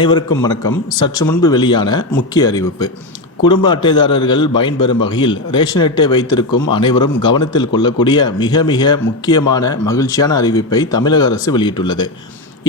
அனைவருக்கும் வணக்கம். சற்று முன்பு வெளியான முக்கிய அறிவிப்பு. குடும்ப அட்டைதாரர்கள் பயன்பெறும் வகையில் ரேஷன் அட்டை வைத்திருக்கும் அனைவரும் கவனத்தில் கொள்ளக்கூடிய மிக முக்கியமான மகிழ்ச்சியான அறிவிப்பை தமிழக அரசு வெளியிட்டுள்ளது.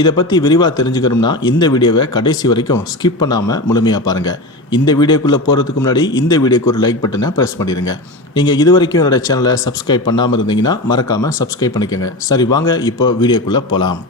இதை பற்றி விரிவாக தெரிஞ்சுக்கணும்னா இந்த வீடியோவை கடைசி வரைக்கும் ஸ்கிப் பண்ணாமல் முழுமையாக பாருங்கள். இந்த வீடியோக்குள்ளே போகிறதுக்கு முன்னாடி இந்த வீடியோக்கு ஒரு லைக் பட்டனை ப்ரெஸ் பண்ணிடுங்க. நீங்கள் இது வரைக்கும் என்னோட சேனலை சப்ஸ்கிரைப் பண்ணாமல் இருந்தீங்கன்னா மறக்காமல் சப்ஸ்கிரைப் பண்ணிக்கோங்க. சரி, வாங்க இப்போ வீடியோக்குள்ளே போகலாம்.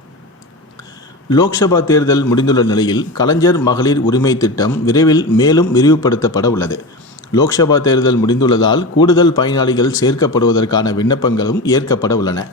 லோக்சபா தேர்தல் முடிந்துள்ள நிலையில் கலைஞர் மகளிர் உரிமை திட்டம் விரைவில் மேலும் விரிவுபடுத்தப்பட உள்ளது. லோக்சபா தேர்தல் முடிந்துள்ளதால் கூடுதல் பயனாளிகள் சேர்க்கப்படுவதற்கான விண்ணப்பங்களும் ஏற்கப்பட உள்ளன.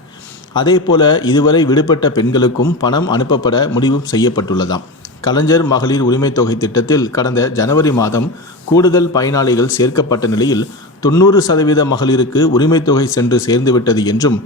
அதேபோல இதுவரை விடுபட்ட பெண்களுக்கும் பணம் அனுப்பப்பட முடிவு செய்யப்பட்டுள்ளதாம். கலைஞர் மகளிர் உரிமை தொகை திட்டத்தில் கடந்த ஜனவரி மாதம் கூடுதல் பயனாளிகள் சேர்க்கப்பட்ட நிலையில் 90% மகளிருக்கு உரிமை தொகை சென்று சேர்ந்துவிட்டது என்றும்,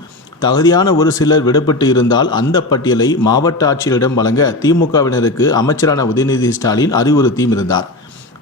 தகுதியான ஒரு சிலர் விடுபட்டு இருந்தால் அந்த பட்டியலை மாவட்ட ஆட்சியரிடம் வழங்க திமுகவினருக்கு அமைச்சரான உதயநிதி ஸ்டாலின் அறிவுறுத்தியும் இருந்தார்.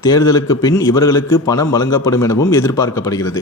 தேர்தலுக்கு பின் இவர்களுக்கு பணம் வழங்கப்படும் எனவும் எதிர்பார்க்கப்படுகிறது.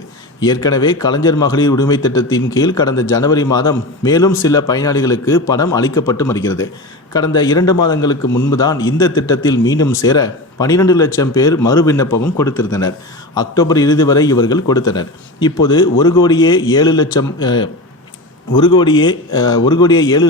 ஏற்கனவே கலைஞர் மகளிர் உரிமை திட்டத்தின் கீழ் கடந்த ஜனவரி மாதம் மேலும் சில பயனாளிகளுக்கு பணம் அளிக்கப்பட்டு வருகிறது. கடந்த 2 மாதங்களுக்கு முன்புதான் இந்த திட்டத்தில் மீண்டும் சேர 12 லட்சம் பேர் மறு விண்ணப்பமும் கொடுத்திருந்தனர். அக்டோபர் இறுதி வரை இவர்கள் கொடுத்தனர். இப்போது 1,07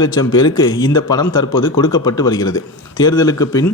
லட்சம் பேருக்கு இந்த பணம் தற்போது கொடுக்கப்பட்டு வருகிறது. தேர்தலுக்கு பின்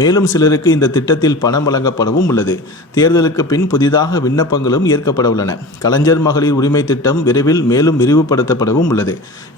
மேலும் சிலருக்கு இந்த திட்டத்தில் பணம் வழங்கப்படவும் உள்ளது. தேர்தலுக்கு பின் புதிதாக விண்ணப்பங்களும் ஏற்கப்பட உள்ளன. கலைஞர் மகளிர் உரிமை திட்டம் விரைவில் மேலும் விரிவுபடுத்தப்படவும் உள்ளது.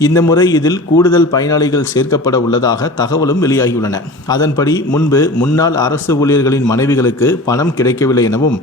இந்த முறை இதில் கூடுதல் பயனாளிகள் சேர்க்கப்பட உள்ளதாக தகவலும் வெளியாகியுள்ளன. அதன்படி முன்பு முன்னாள் அரசு ஊழியர்களின் மனைவிகளுக்கு பணம் கிடைக்கவில்லை எனவும்,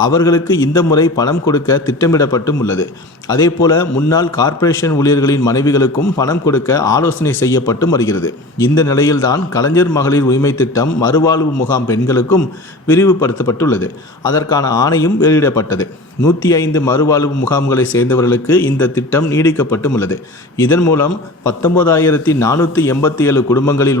அவர்களுக்கு இந்த முறை பணம் கொடுக்க திட்டமிடப்பட்டும் உள்ளது. அதேபோல முன்னாள் கார்ப்பரேஷன் ஊழியர்களின் மனைவிகளுக்கும் பணம் கொடுக்க ஆலோசனை செய்யப்பட்டும் வருகிறது. இந்த நிலையில்தான் கலைஞர் மகளிர் உரிமை திட்டம் மறுவாழ்வு முகாம் பெண்களுக்கும் விரிவுபடுத்தப்பட்டுள்ளது. அதற்கான ஆணையும் வெளியிடப்பட்டது. 105 மறுவாழ்வு முகாம்களை சேர்ந்தவர்களுக்கு இந்த திட்டம் நீடிக்கப்பட்டும் உள்ளது. இதன் மூலம் 19,487 குடும்பங்களில்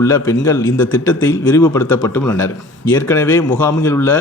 உள்ள பெண்கள் இந்த திட்டத்தில் விரிவுபடுத்தப்பட்டும் உள்ளனர். ஏற்கனவே முகாமில் உள்ள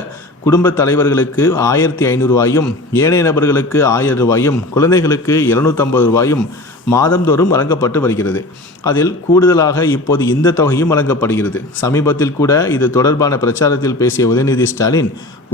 குடும்ப தலைவர்களுக்கு 1,500 ரூபாயும், ஏனைய நபர்களுக்கு 1000 ரூபாயும், குழந்தைகளுக்கு 750 ரூபாயும் மாதந்தோறும் வழங்கப்பட்டு வருகிறது. அதில் கூடுதலாக இப்போது இந்த தொகையும் வழங்கப்படுகிறது. சமீபத்தில் கூட இது தொடர்பான பிரச்சாரத்தில் பேசிய உதயநிதி ஸ்டாலின்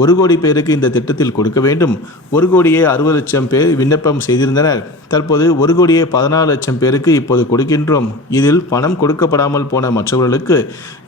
1 கோடி பேருக்கு இந்த திட்டத்தில் கொடுக்க வேண்டும், 1,60 லட்சம் பேர் விண்ணப்பம் செய்திருந்தனர், தற்போது 1,14 லட்சம் பேருக்கு இப்போது கொடுக்கின்றோம், இதில் பணம் கொடுக்கப்படாமல் போன மற்றவர்களுக்கு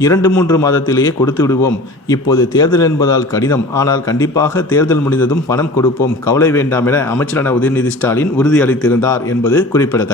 2-3 மாதத்திலேயே கொடுத்து விடுவோம், இப்போது தேர்தல் என்பதால் கடினம், ஆனால் கண்டிப்பாக தேர்தல் முடிந்ததும் பணம் கொடுப்போம், கவலை வேண்டாம் என அமைச்சரான உதயநிதி ஸ்டாலின் உறுதியளித்திருந்தார் என்பது குறிப்பிடத்தக்கது.